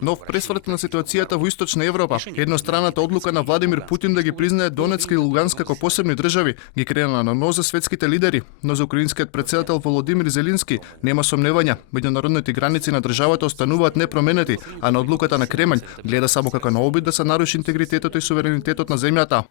Нов пресврт на ситуацијата во Источна Европа, едностраната одлука на Владимир Путин да ги признае Донецк и Луганск како посебни држави, ги крена на ноза светските лидери, но за украинскиот претседател Володимир Зеленски нема сомневања. Меѓународните граници на државата остануваат непроменети, а на одлуката на Кремљ гледа само како на обид да се наруши интегритетот и суверенитетот на земјата.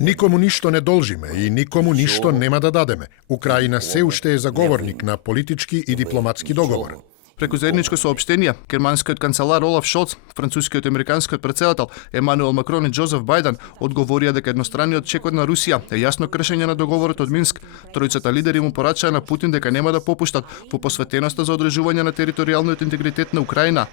Никому ништо не должиме и никому ништо нема да дадеме. Украина се уште е заговорник на политички и дипломатски договор. Преку заедничко соопштение, германскиот канцелар Олаф Шолц, францускиот и американскиот претседател Емануел Макрон и Џозеф Бајден одговорија дека едностранниот чекор на Русија е јасно кршење на договорот од Минск. Тројцата лидери му порачаа на Путин дека нема да попуштат во посветеноста за одржување на територијалниот интегритет на Украина.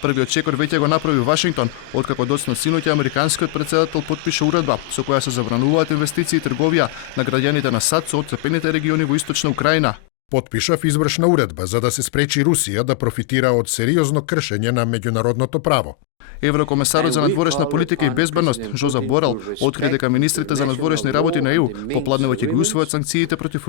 Првиот чекор веќе го направи Вашингтон, откако доцна синоќа американскиот претседател потпише уредба со која се забрануваат инвестиции и трговија на граѓаните на САД со отцепените региони во Источна Украина. Потпишав извршна уредба за да се спречи Русија да профитира од сериозно кршење на меѓународното право. Еврокомесарот за надворешна политика и безбедност Жозеф Борел откри дека министрите за надворешни работи на ЕУ попладнево ќе ги усвојат санкциите против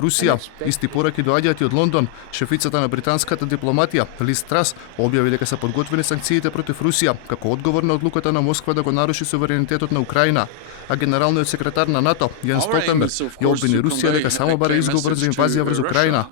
Русија. Исти пораки доаѓаат и од Лондон. Шефицата на британската дипломатија Лиз Трас објави дека се подготвени санкциите против Русија како одговор на одлуката на Москва да го наруши суверенитетот на Украина. А генералниот секретар на НАТО Јенс Столтенберг ја обвини Русија дека само бара изговор за инвазија врз Украина.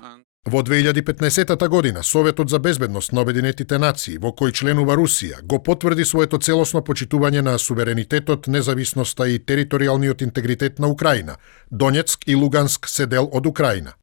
Во 2015 година Советот за безбедност на Обединетите нации, во кој членува Русија, го потврди своето целосно почитување на суверенитетот, независноста и територијалниот интегритет на Украина. Донецк и Луганск се дел од Украина.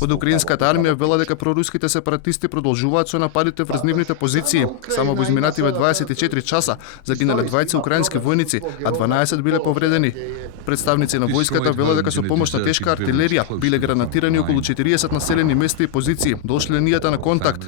Од украинската армија вела дека проруските сепаратисти продолжуваат со нападите врз нивните позиции. Само во изминативе 24 часа загинале 20 украински војници, а 12 биле повредени. Представници на војската велат дека со помош на тешка артилерија биле гранатирани околу 40 населени места и позиции, дошли линијата на контакт.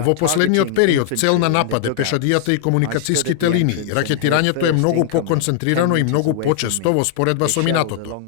Во последниот период цел на напад е пешадијата и комуникацијските линии. Ракетирањето е многу поконцентрирано и многу почесто во споредба со минатото.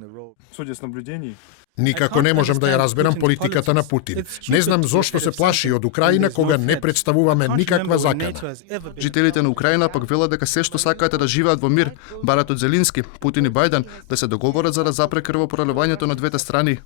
Никако не можам да ја разберам политиката на Путин. Не знам зошто се плаши од Украина кога не представуваме никаква закана. Жителите на Украина пак велат дека се што сакаат да живеат во мир, барат од Зеленски, Путин и Бајден да се договорат за да запре крвопроливањето на двете страни.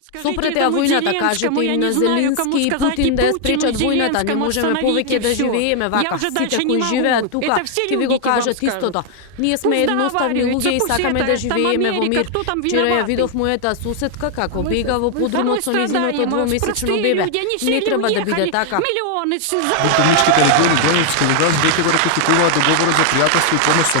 Сопрете ја војната, кажете им на Зеленски и Путин да ја спречат војната. Не можеме повеќе да живееме вака. Сите кои живеат тука ќе ви го кажат истото. Ние сме едноставни луѓе и сакаме да живееме во мир. Вчера ја видов мојата соседка како бега во подрумот со незиното двомесечно бебе. Не треба да биде така. Бундесниките региони Донецк и Луганск веќе го ратификуваат договорот за пријателство и помош со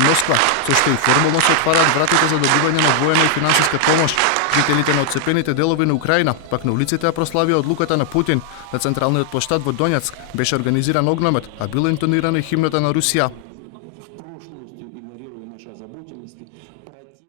Москва, со што и формално се отвараат вратите за добивање на воена и финансиска помош. Жителите на отцепените делови на Украина пак на улиците ја прославија одлуката на Путин. На централниот плоштад во Донецк беше организиран огномет, а била интонирана и химната на Русија.